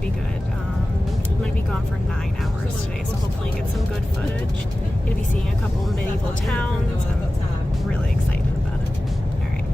should be good. I'm going to be gone for 9 hours today, so hopefully get some good footage. Going to be seeing a couple medieval towns. I'm really excited about it. All right.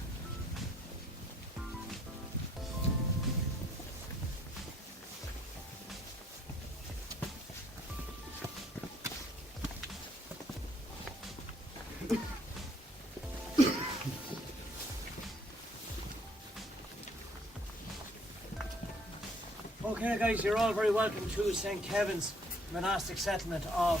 Okay guys, you're all very welcome to St. Kevin's monastic settlement of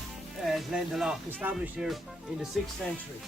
Glendalough, established here in the 6th century.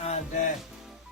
And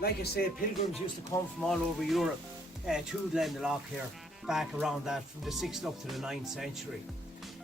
like I say, pilgrims used to come from all over Europe to Glendalough here, back around that, from the 6th up to the 9th century.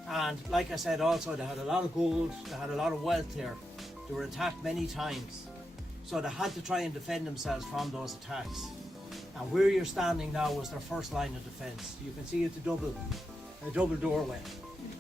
And like I said also, they had a lot of gold, they had a lot of wealth here. They were attacked many times, so they had to try and defend themselves from those attacks. And where you're standing now was their first line of defence. You can see it's a double doorway,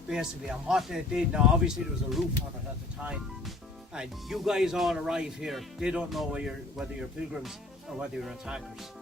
basically. And what they did now, obviously there was a roof on it at the time. And you guys all arrive here, they don't know whether you're pilgrims or whether you're attackers.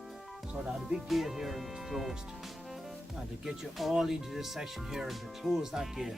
So they had a big gate here and it's closed. And they get you all into this section here and they close that gate.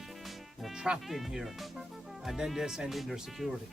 You're trapped in here. And then they send in their security.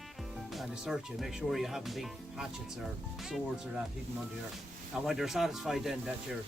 And they search you, make sure you haven't big hatchets or swords or that hidden under here. And when they're satisfied then that you're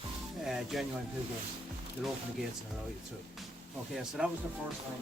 genuine pilgrims, they'll open the gates and allow you through. Okay, so that was the first line.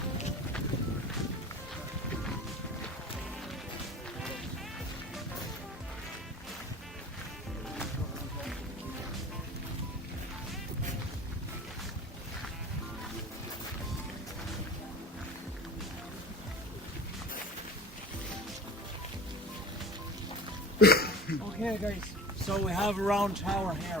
Okay guys, so we have a round tower here.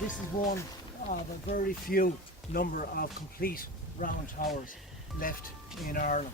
This is one of a very few number of complete round towers left in Ireland.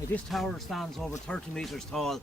This tower stands over 30 metres tall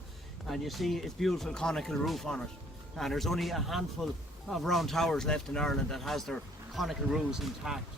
and you see its beautiful conical roof on it. And there's only a handful of round towers left in Ireland that has their conical roofs intact.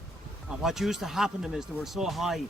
And what used to happen to them is they were so high,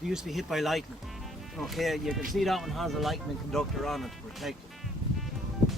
they used to be hit by lightning. Okay, you can see that one has a lightning conductor on it to protect it.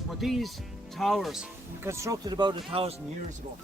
But these towers were constructed about 1,000 years ago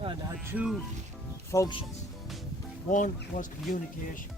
and had two functions. One was communication.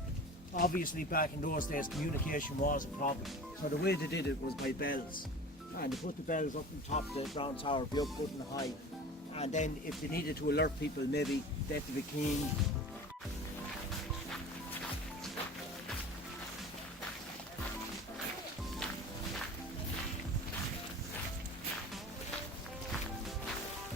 Obviously back in those days communication was a problem. So the way they did it was by bells. And they put the bells up on top of the ground tower, be up good and high. And then if they needed to alert people, maybe they had to be cleaned.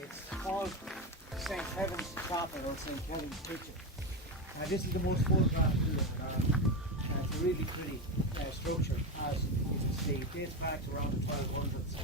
It's called St. Kevin's Chapel or St. Kevin's Kitchen. This is the most photographed here. It's a really pretty structure, as you can see. It dates back to around the 1200s.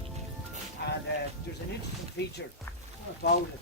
And there's an interesting feature about it.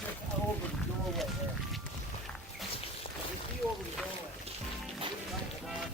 Just over the doorway there. You see over the doorway,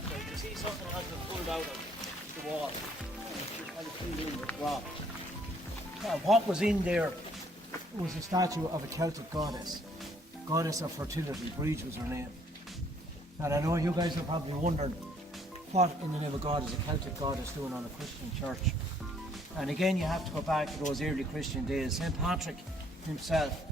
you can see something has been pulled out of the wall. It's just kind of filled in with rock. What was in there was a statue of a Celtic goddess of fertility. Bridge was her name. And I know you guys are probably wondering, what in the name of God is a Celtic goddess doing on a Christian church? And again, you have to go back to those early Christian days. St. Patrick himself,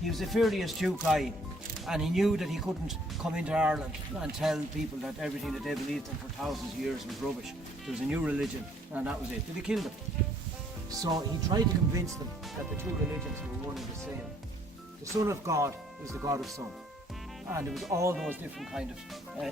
he was a fairly astute guy, and he knew that he couldn't come into Ireland and tell people that everything that they believed in for thousands of years was rubbish. There was a new religion, and that was it. Did he kill them? So he tried to convince them that the two religions were one and the same. The Son of God is the God of Son. And there was all those different kind of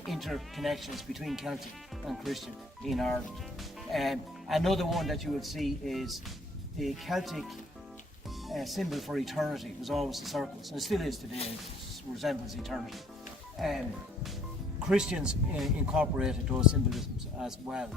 interconnections between Celtic and Christian in Ireland. Another one that you would see is the Celtic symbol for eternity. It was always the circles, and it still is today. It resembles eternity. Christians incorporated those symbolisms as well.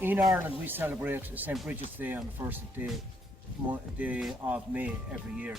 In Ireland, we celebrate St. Bridget's Day on the first day of May every year,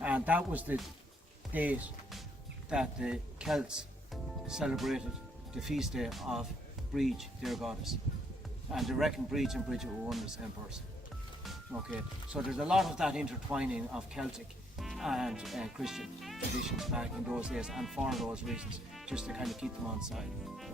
and that was the date that the Celts celebrated the feast day of Bridge, their goddess. And they reckon Bridge and Bridget were one and the same person. Okay, so there's a lot of that intertwining of Celtic and Christian traditions back in those days, and for those reasons, just to kind of keep them on side.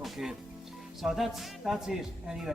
Okay, so that's it anyway.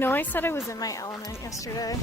know I said I was in my element yesterday,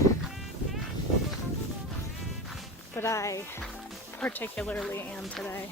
but I particularly am today.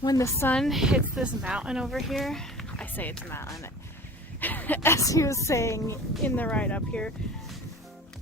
When the sun hits this mountain over here, I say it's a mountain, as he was saying in the ride up here,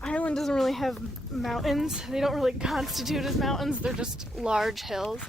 Ireland doesn't really have mountains. They don't really constitute as mountains, they're just large hills.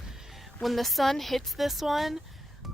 When the sun hits this one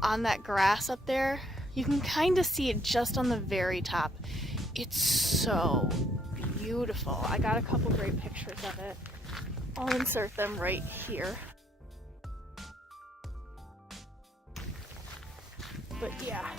on that grass up there, you can kind of see it just on the very top. It's so beautiful. I got a couple great pictures of it. I'll insert them right here. But yeah.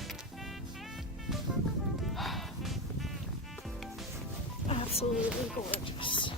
Absolutely gorgeous.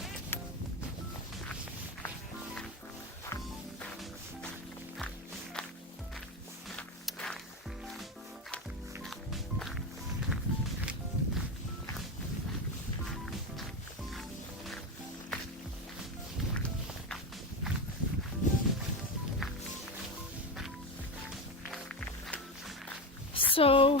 So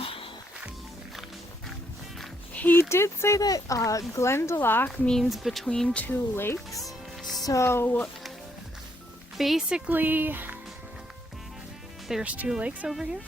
he did say that Glendalough means between two lakes. So basically there's two lakes over here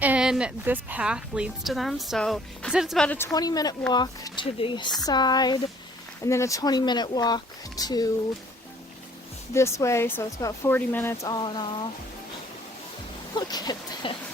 and this path leads to them. So he said it's about a 20-minute walk to the side and then a 20-minute walk to this way, so it's about 40 minutes all in all. Look at this.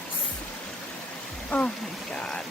Oh my god.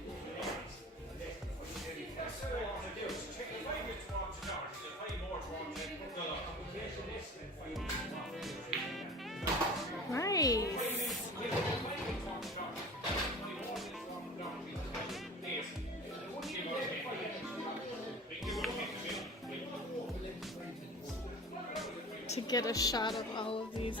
to get a shot of all of these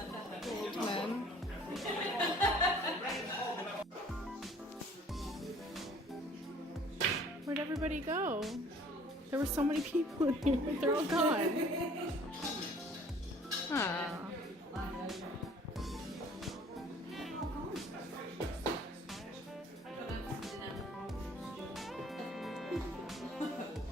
old men. Where'd everybody go? There were so many people in here, but they're all gone. Ah.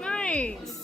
Nice.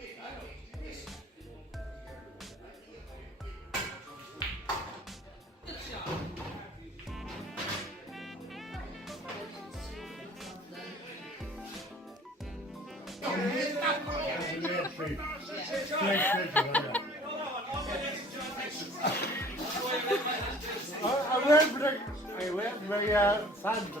I went very sad to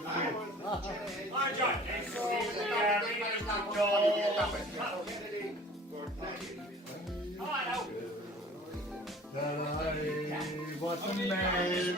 I wasn't made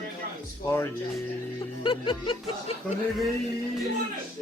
for you.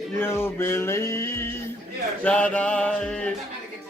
You believe that I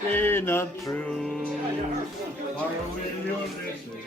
be not true, or will you listen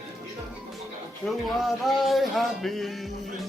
to what I have been?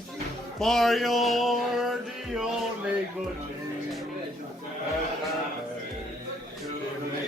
For you're the only good thing that happened to me.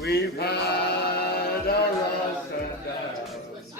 We've had our ups and downs,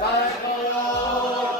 like all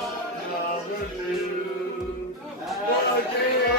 others do. But dear,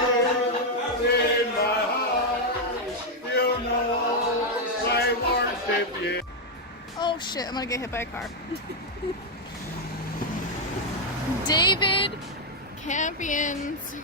in my heart, you know I worship you. Oh shit, I'm gonna get hit by a car. David Campion's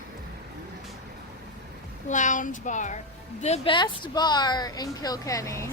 Lounge Bar. The best bar in Kilkenny.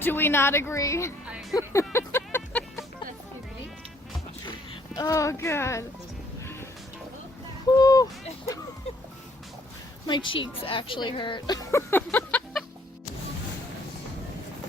Do we not agree? I agree. That's great. Oh god. Whew. My cheeks actually hurt. Oh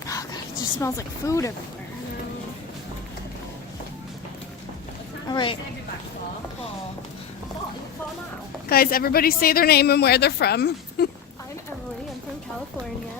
god, it just smells like food everywhere. Alright. Guys, everybody say their name and where they're from. I'm Emily, I'm from California.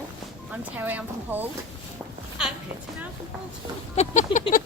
I'm Terry, I'm from Hull. I'm Kitty, I'm from Hull too.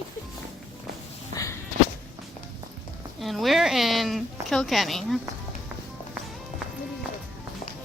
And we're in Kilkenny.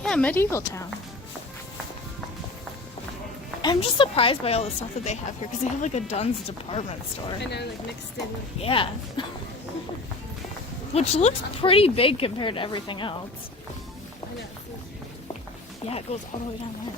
Yeah, medieval town. I'm just surprised by all the stuff that they have here because they have like a Dunn's department store. I know, like mixed in. Yeah. Which looks pretty big compared to everything else. I know. Yeah, it goes all the way down there.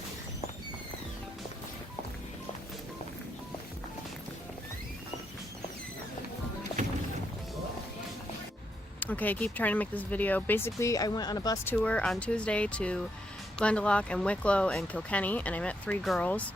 Okay, I keep trying to make this video. Basically, I went on a bus tour on Tuesday to Glendalough and Wicklow and Kilkenny, and I met 3 girls.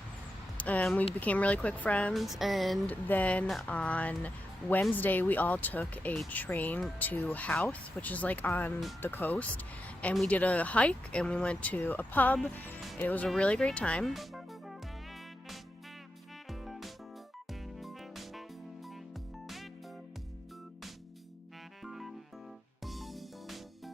And we became really quick friends, and then on Wednesday we all took a train to Howth, which is like on the coast, and we did a hike and we went to a pub, and it was a really great time.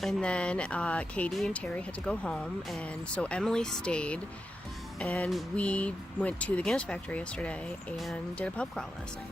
And then Katie and Terry had to go home, and so Emily stayed, and we went to the Guinness factory yesterday and did a pub crawl last night.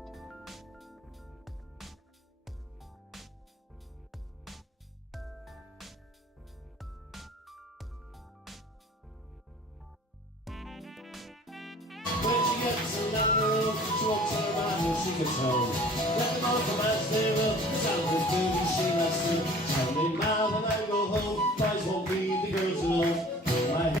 basket home. Let them all come as they will, sound the food sing us too. Tell me now when I go home, boys won't leave the girls alone. My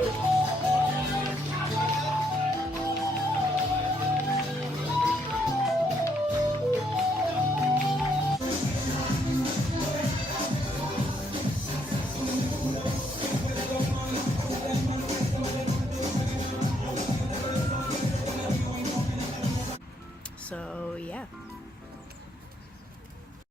Thank you.